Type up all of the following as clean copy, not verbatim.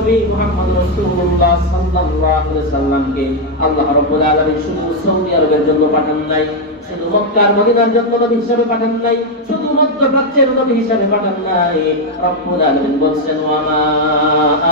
নবী মুহাম্মদ রাসূলুল্লাহ সাল্লাল্লাহু আলাইহি ওয়াসাল্লামকে আল্লাহ রাব্বুল আলামিন শুধু সৌদি আরবের জন্য পাঠান নাই, শুধু মক্কা আর মদিনার জন্য নবী হিসেবে পাঠান নাই, শুধু মধ্যপ্রাচ্যের নবী হিসেবে পাঠান নাই। রব্বুল আলামিন বলেন, ওয়া মা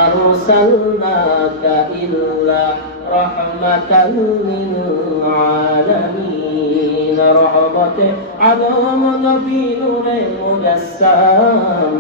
আরসালনাকা ইল্লা রাহমাতাল লিল আলামিন। রহমতে আলম নবী নূরে মুজাসসাম,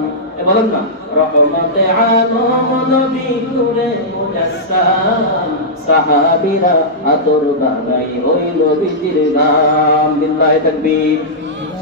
বলেন না, রহমতে আলম নবী নূরে মুজাসসাম, সাহাবীরা আতর বাগাই ওই নবীজির নাম। বিল্লাহি তাকবীর,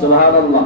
সুবহানাল্লাহ।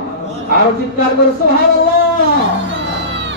আর চিৎকার করে সুবহানাল্লাহ।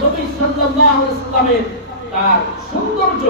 নবী সাল্লাল্লাহু আলাইহি ওয়াসাল্লামের তার সৌন্দর্য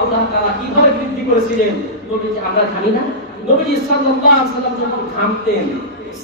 আল্লাহ তাআলা কিভাবে বৃদ্ধি করেছিলেন নবীজি আমরা জানি না। নবীজি সাল্লাল্লাহু আলাইহি ওয়াসাল্লাম যখন ঘামতেন,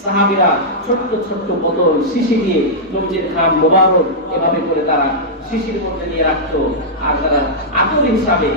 সাহাবীরা ছোট্ট ছোট্ট বোতল শিশি দিয়ে নবীজির ঘাম মোবারক এভাবে করে তারা শিশির মধ্যে নিয়ে রাখতো, আর তারা আতর হিসাবে,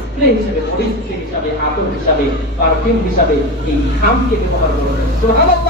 স্প্রে হিসাবে, বডি স্প্রে হিসাবে, আতর হিসাবে, পারফিউম হিসাবে এই ঘামকে ব্যবহার করতো। সুবহানাল্লাহ।